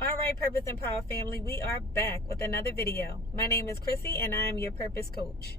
All right, Purpose and Power family, we are back with another video. My name is Chrissy and I am your purpose coach.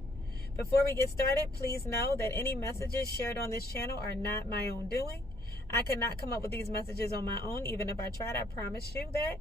Before we get started, please know that any messages shared on this channel are not my own doing. I could not come up with these messages on my own, even if I tried. I promise you that.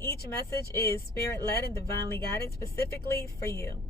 Each message is spirit-led and divinely guided specifically for you.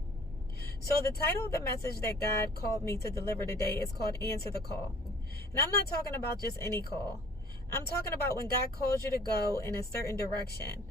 So the title of the message that God called me to deliver today is called Answer the Call. And I'm not talking about just any call. I'm talking about when God calls you to go in a certain direction,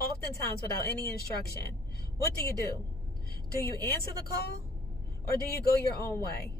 oftentimes without any instruction. What do? Do you answer the call or do you go your own way?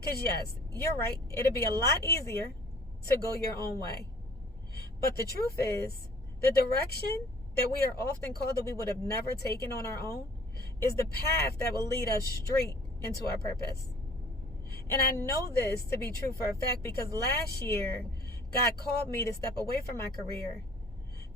Because yes, you're right. It'll be a lot easier to go your own way. But the truth is, the direction that we are often called that we would have never taken on our own is the path that will lead us straight into our purpose. And I know this to be true for a fact because last year, God called me to step away from my career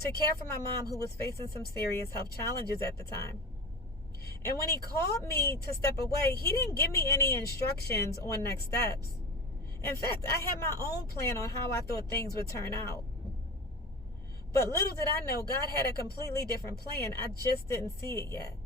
to care for my mom who was facing some serious health challenges at the time. And when he called me to step away, he didn't give me any instructions on next steps. In fact, I had my own plan on how I thought things would turn out. But little did I know, God had a completely different plan. I just didn't see it yet.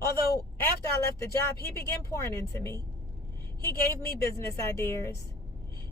Although after I left the job, he began pouring into me. He gave me business ideas.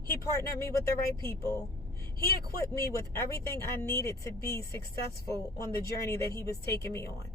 He partnered me with the right people. He equipped me with everything I needed to be successful on the journey that he was taking me on.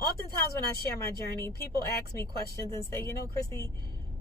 Oftentimes when I share my journey, people ask me questions and say, Chrissy,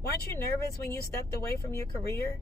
weren't you nervous when you stepped away from your career?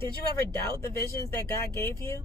Did you ever doubt the visions that God gave you?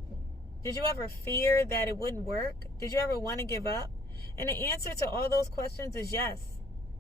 Did you ever fear that it wouldn't work? Did you ever want to give up? And the answer to all those questions is yes.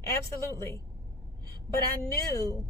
Absolutely. But I knew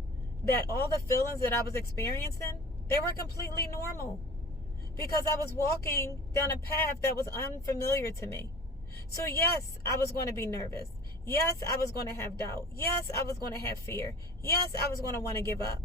that all the feelings that I was experiencing, they were completely normal because I was walking down a path that was unfamiliar to me. So yes, I was going to be nervous. Yes, I was going to have doubt. Yes, I was going to have fear. Yes, I was going to want to give up.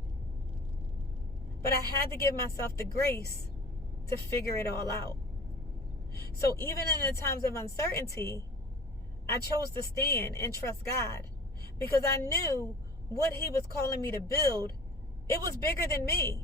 But I had to give myself the grace to figure it all out. So even in the times of uncertainty, I chose to stand and trust God. Because I knew what he was calling me to build, it was bigger than me.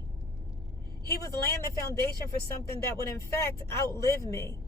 He was laying the foundation for something that would in fact outlive me.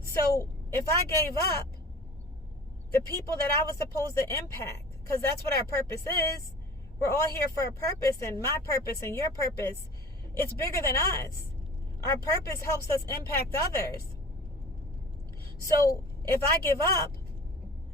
So if I gave up, the people that I was supposed to impact, because that's what our purpose is, we're all here for a purpose, and my purpose and your purpose, it's bigger than us. Our purpose helps us impact others. So if I give up,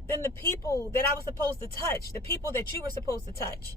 then the people that I was supposed to touch, the people that you were supposed to touch,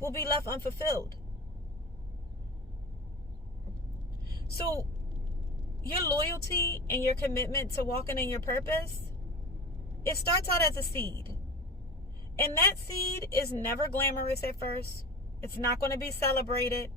will be left unfulfilled. So your loyalty and your commitment to walking in your purpose, it starts out as a seed. And that seed is never glamorous at first. It's not going to be celebrated.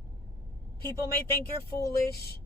People may think you're foolish,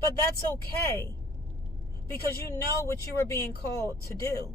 but that's okay because you know what you are being called to do.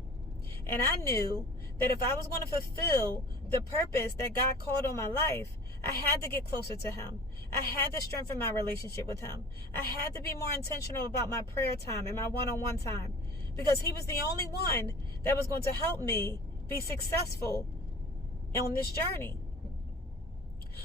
And I knew that if I was going to fulfill the purpose that God called on my life, I had to get closer to him. I had to strengthen my relationship with him. I had to be more intentional about my prayer time and my one-on-one time because he was the only one that was going to help me be successful on this journey.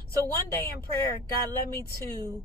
So one day in prayer, God led me to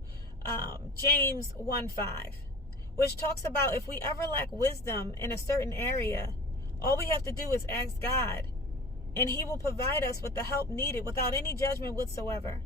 James 1:5, which talks about if we ever lack wisdom in a certain area, all we have to do is ask God, and he will provide us with the help needed without any judgment whatsoever.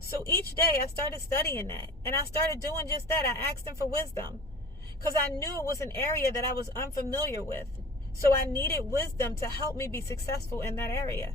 So each day I started studying that, and I started doing just that. I asked him for wisdom because I knew it was an area that I was unfamiliar with. So I needed wisdom to help me be successful in that area.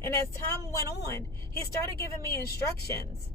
And as time went on, he started giving me instructions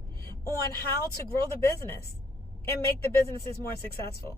on how to grow the business and make the businesses more successful.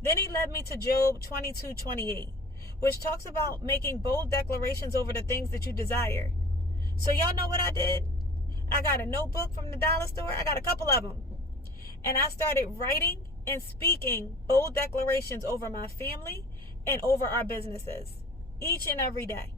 Then he led me to Job 22:28. Which talks about making bold declarations over the things that you desire. So y'all know what I did? I got a notebook from the dollar store. I got a couple of them. And I started writing and speaking bold declarations over my family and over our businesses each and every day.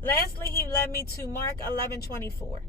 Lastly, he led me to Mark 11:24.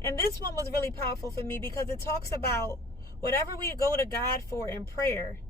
And this one was really powerful for me because it talks about whatever we go to God for in prayer,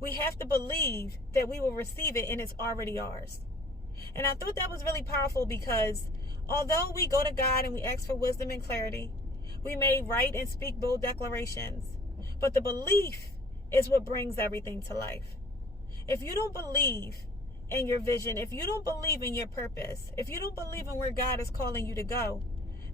we have to believe that we will receive it and it's already ours. And I thought that was really powerful because although we go to God and we ask for wisdom and clarity, We may write and speak bold declarations. But the belief is what brings everything to life. If you don't believe in your vision, if you don't believe in your purpose, if you don't believe in where God is calling you to go,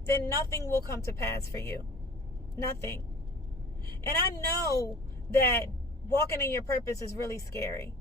then nothing will come to pass for you. Nothing. And I know that walking in your purpose is really scary.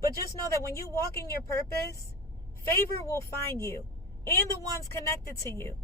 But just know that when you walk in your purpose, favor will find you and the ones connected to you.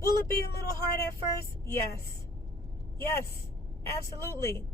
Will it be a little hard at first? Yes. Yes, absolutely.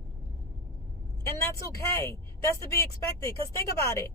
And that's okay. That's to be expected. Because think about it.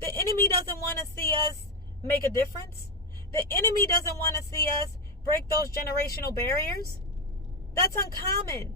The enemy doesn't want to see us make a difference. The enemy doesn't want to see us break those generational barriers. That's uncommon.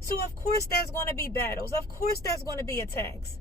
So of course there's going to be battles. Of course there's going to be attacks.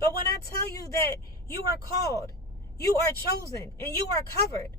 But when I tell you that you are called, you are chosen, and you are covered,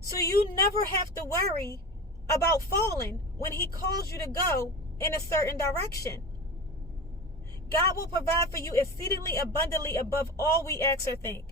so you never have to worry about falling when he calls you to go in a certain direction. God will provide for you exceedingly abundantly above all we ask or think.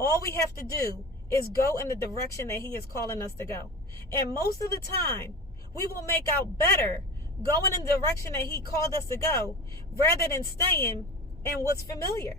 All we have to do is go in the direction that he is calling us to go. And most of the time, we will make out better going in the direction that he called us to go rather than staying in what's familiar.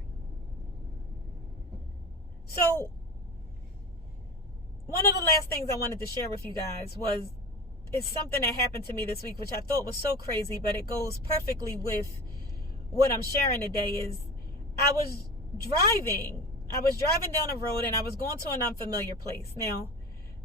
So, one of the last things I wanted to share with you guys is something that happened to me this week, which I thought was so crazy, but it goes perfectly with what I'm sharing today. Is I was driving down the road and I was going to an unfamiliar place. Now,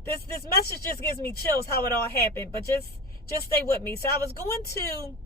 this message just gives me chills how it all happened, but just stay with me. So I was going to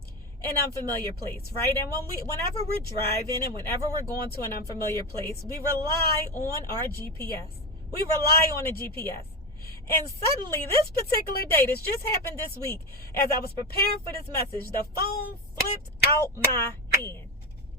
an unfamiliar place, right? And whenever we're driving and whenever we're going to an unfamiliar place, we rely on our GPS. We rely on the GPS. And suddenly, this particular day, this just happened this week, as I was preparing for this message, the phone flipped out my hand.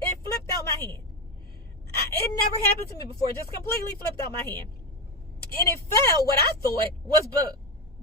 It flipped out my hand. It never happened to me before. It just completely flipped out my hand. And it fell, what I thought was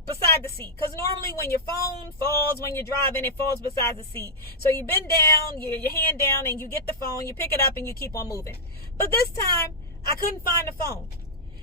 beside the seat. Because normally when your phone falls when you're driving, it falls beside the seat. So you bend down, your hand down, and you get the phone, you pick it up, and you keep on moving. But this time, I couldn't find the phone.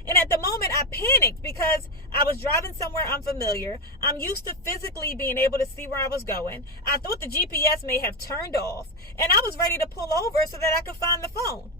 And at the moment, I panicked because I was driving somewhere unfamiliar. I'm used to physically being able to see where I was going. I thought the GPS may have turned off, and I was ready to pull over so that I could find the phone.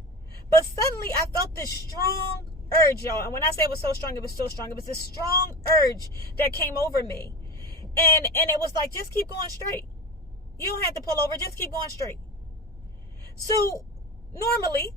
But suddenly, I felt this strong urge, y'all. And when I say it was so strong, it was so strong. It was this strong urge that came over me. And it was like, just keep going straight. You don't have to pull over. Just keep going straight. So normally,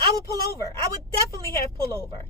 I would pull over. I would definitely have pull over.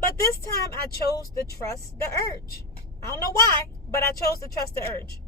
But this time I chose to trust the urge. I don't know why, but I chose to trust the urge.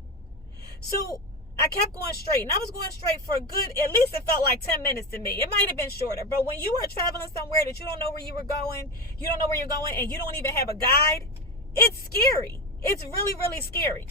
So I kept going straight, and I was going straight for a good, at least it felt like 10 minutes to me. It might have been shorter, but when you are traveling somewhere that you don't know where you were going, you don't know where you're going, and you don't even have a guide, it's scary. It's really, really scary.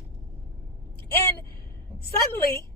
And suddenly,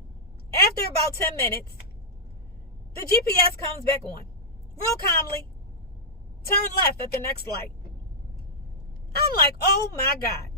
after about 10 minutes, the GPS comes back on, real calmly. Turn left at the next light. I'm like, oh my God.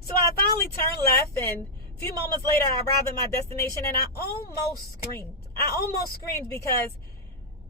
So I finally turned left, and a few moments later, I arrived at my destination, and I almost screamed. I almost screamed because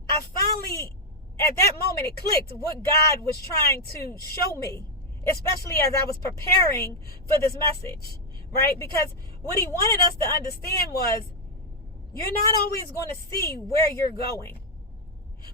I finally, at that moment, it clicked what God was trying to show me, especially as I was preparing for this message, right? Because what he wanted us to understand was, you're not always going to see where you're going.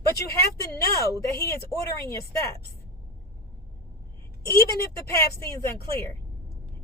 But you have to know that he is ordering your steps, even if the path seems unclear.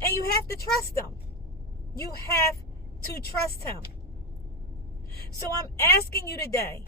And you have to trust him. You have to trust him. So I'm asking you today,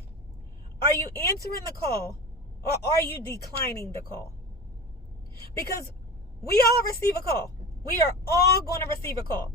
are you answering the call or are you declining the call? Because we all receive a call. We are all going to receive a call.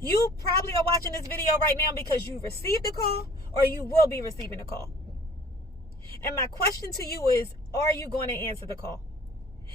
You probably are watching this video right now because you received a call or you will be receiving a call. And my question to you is, are you going to answer the call?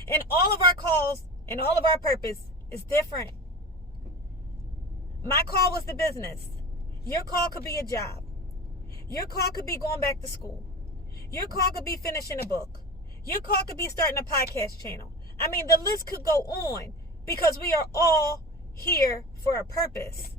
And all of our calls and all of our purpose is different. My call was the business. Your call could be a job. Your call could be going back to school. Your call could be finishing a book. Your call could be starting a podcast channel. I mean, the list could go on because we are all here for a purpose.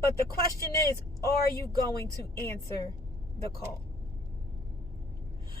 But the question is, are you going to answer the call?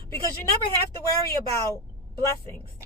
Because you never have to worry about blessings.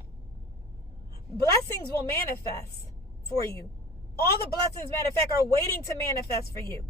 Blessings will manifest for you. All the blessings, matter of fact, are waiting to manifest for you.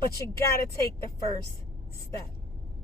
But you got to take the first step.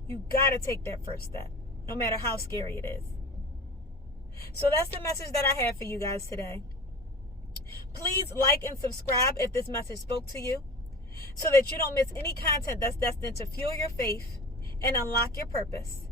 You got to take that first step, no matter how scary it is. So that's the message that I have for you guys today. Please like and subscribe if this message spoke to you, so that you don't miss any content that's destined to fuel your faith and unlock your purpose.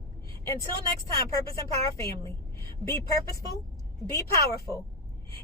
Until next time, Purpose and Power family, be purposeful, be powerful,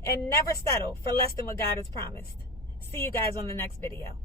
and never settle for less than what God has promised. See you guys on the next video.